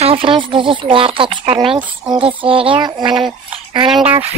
Hi friends, this is BRK Experiments. In this video, మనం on and of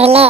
relay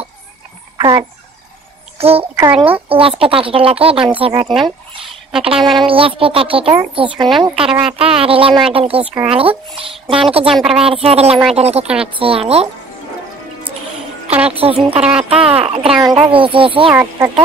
కోడ్ని ESP32 లోకి dump చేయబోతున్నాం. అక్కడ మనం ESP32 తీసుకున్నాం. తర్వాత రిలే మాడ్యూల్ తీసుకోవాలి. దానికి జంపర్ వైర్స్ రిలే మాడ్యూల్కి కనెక్ట్ చేయాలి. కనెక్ట్ చేసిన తర్వాత గ్రౌండ్ VCC అవుట్పుట్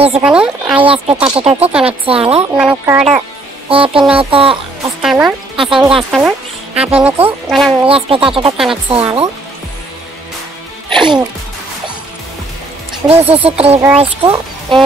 తీసుకొని ESP32కి కనెక్ట్ చేయాలి. మనం కోడ్ ఏ పిన్ అయితే ఇస్తామో అసైన్ చేస్తామో ఆ పిన్కి మనం ESP32 కనెక్ట్ చేయాలి. VCC 3 voltsకి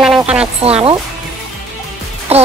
మనం కనెక్ట్ చేయాలి. 3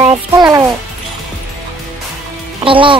volts మనం రిలే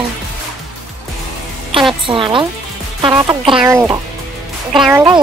కనెక్ట్ చేయాలి. తర్వాత గ్రౌండ్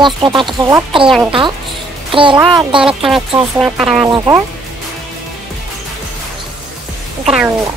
ESP32లో 3 ఉంటాయి. 3లో దేనికి కనెక్ట్ చేసినా పర్వాలేదు. గ్రౌండ్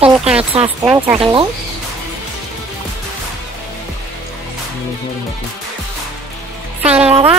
పిన్ కనెక్ట్ చేస్తున్నాం చూడండి. ఫైనల్గా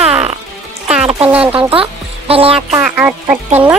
థర్డ్ పిన్ ఏంటంటే రిలే యొక్క అవుట్పుట్ పిన్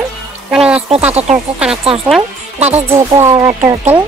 మనం ESP32కి కనెక్ట్ చేస్తున్నాం. That is GPIO2 pin.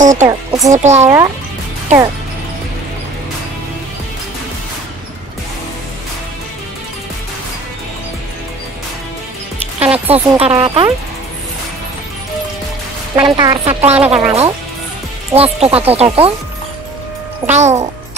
D2 GPIO2 connect చేసిన తర్వాత మనం పవర్ సప్లై అనేది ఇవ్వాలి ESP32కి. బై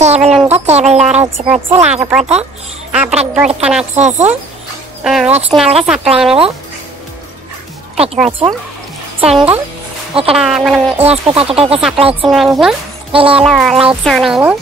కేబుల్ ఉంటే కేబుల్ ద్వారా ఇచ్చుకోవచ్చు, లేకపోతే ఆ బ్రెడ్ బోర్డ్ కనెక్ట్ చేసి ఎక్స్టర్నల్గా సప్లై అనేది పెట్టుకోవచ్చు. చూడండి, ఇక్కడ మనం ESP32కి సప్లై ఇచ్చిన వెంటనే రిలేలో లైట్స్ ఆన్ అయినాయి.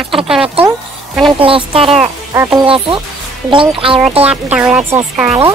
ఆఫ్టర్ కనెక్టింగ్ మనం ప్లే స్టోర్ ఓపెన్ చేసి బ్లింక్ IoT యాప్ డౌన్లోడ్ చేసుకోవాలి.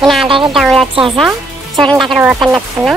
నేను ఆల్రెడీ డౌన్లోడ్ చేసా. చూడండి, అక్కడ ఓపెన్ నొక్కుతున్నా.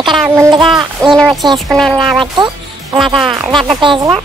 ఇక్కడ ముందుగా నేను చేసుకున్నాను కాబట్టి ఇలాగ వెబ్ పేజ్లో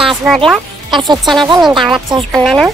డాష్ బోర్డ్లో ఇక్కడ స్విచ్ అనేది నేను డెవలప్ చేసుకున్నాను.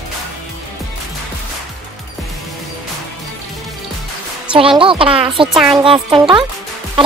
చూడండి, ఇక్కడ స్విచ్ ఆన్ చేస్తుంటే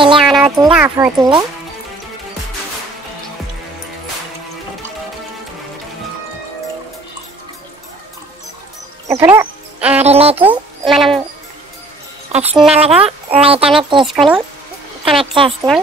రిలే ఆన్ అవుతుంది, ఆఫ్ అవుతుంది. ఇప్పుడు రిలేకి మనం ఎక్స్టర్నల్గా లైట్ అనేది తీసుకొని కనెక్ట్ చేస్తున్నాం.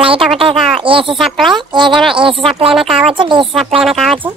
లైట్ ఒకటే AC సప్లై, ఏదైనా AC సప్లై అయినా కావచ్చు, DC సప్లై అయినా కావచ్చు,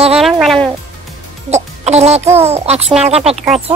ఏదైనా మనం రిలేకి ఎక్స్టర్నల్గా పెట్టుకోవచ్చు.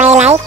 బై లైట్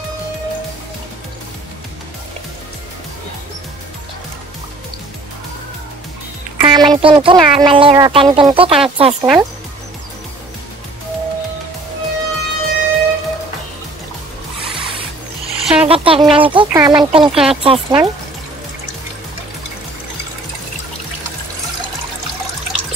కామన్ పిన్కి నార్మల్లీ ఓపెన్ పిన్కి కనెక్ట్ చేస్తున్నాం. అదర్ టెర్మినల్కి కామన్ పిన్ కనెక్ట్ చేస్తున్నాం.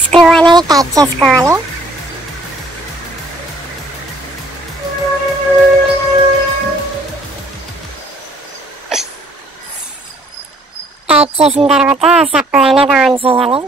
స్క్రూ అనేది టైట్ చేసుకోవాలి. టైట్ చేసిన తర్వాత సప్లై అనేది ఆన్ చేయాలి.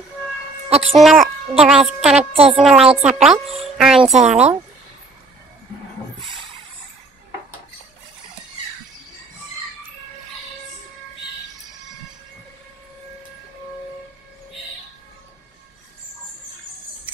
ఎక్స్టర్నల్ డివైస్ కనెక్ట్ చేసిన లైట్ సప్లై ఆన్ చేయాలి.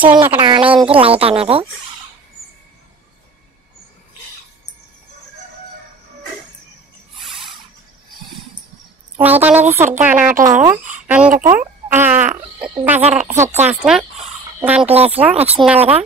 చూడండి, అక్కడ ఆన్ అయింది లైట్ అనేది. లైట్ అనేది సరిగ్గా ఆన్ అవ్వట్లేదు, అందుకు బజర్ సెట్ చేస్తున్నా దాని ప్లేస్లో ఎక్స్టర్నల్గా.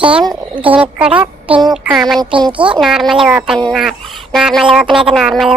సేమ్ దీనికి కూడా పిన్ కామన్ పిన్కి నార్మల్ ఓపెన్ అయితే నార్మల్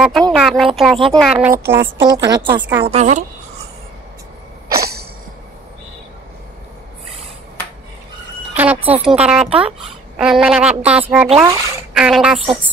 ఓపెన్, నార్మల్ క్లోజ్ అయితే నార్మల్ క్లోజ్ పిన్ కనెక్ట్ చేసుకోవాలి. బజర్ కనెక్ట్ చేసిన తర్వాత మన వెబ్ డాష్ బోర్డ్లో ఆన్ అండ్ ఆఫ్ స్విచ్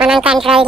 మనం కంట్రోల్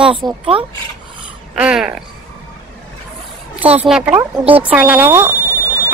చేసినప్పుడు బీప్ సౌండ్ అనేది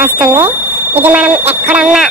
వస్తుంది. ఇది మనం ఎక్కడున్నా,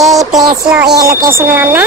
ఏ ప్లేస్లో, ఏ లొకేషన్లో ఉన్నా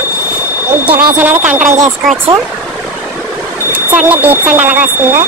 డివైస్ అనేది కంట్రోల్ చేసుకోవచ్చు. చూడండి బీప్ సౌండ్ ఎలాగ వస్తుందో.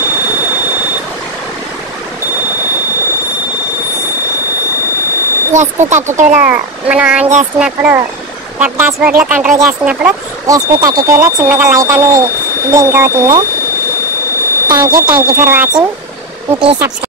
ESP32లో మనం ఆన్ చేస్తున్నప్పుడు వెబ్ డాష్ బోర్డ్లో కంట్రోల్ చేస్తున్నప్పుడు ESP32లో చిన్నగా లైట్ అనేది బ్లింక్ అవుతుంది. Thank you for watching. Please subscribe.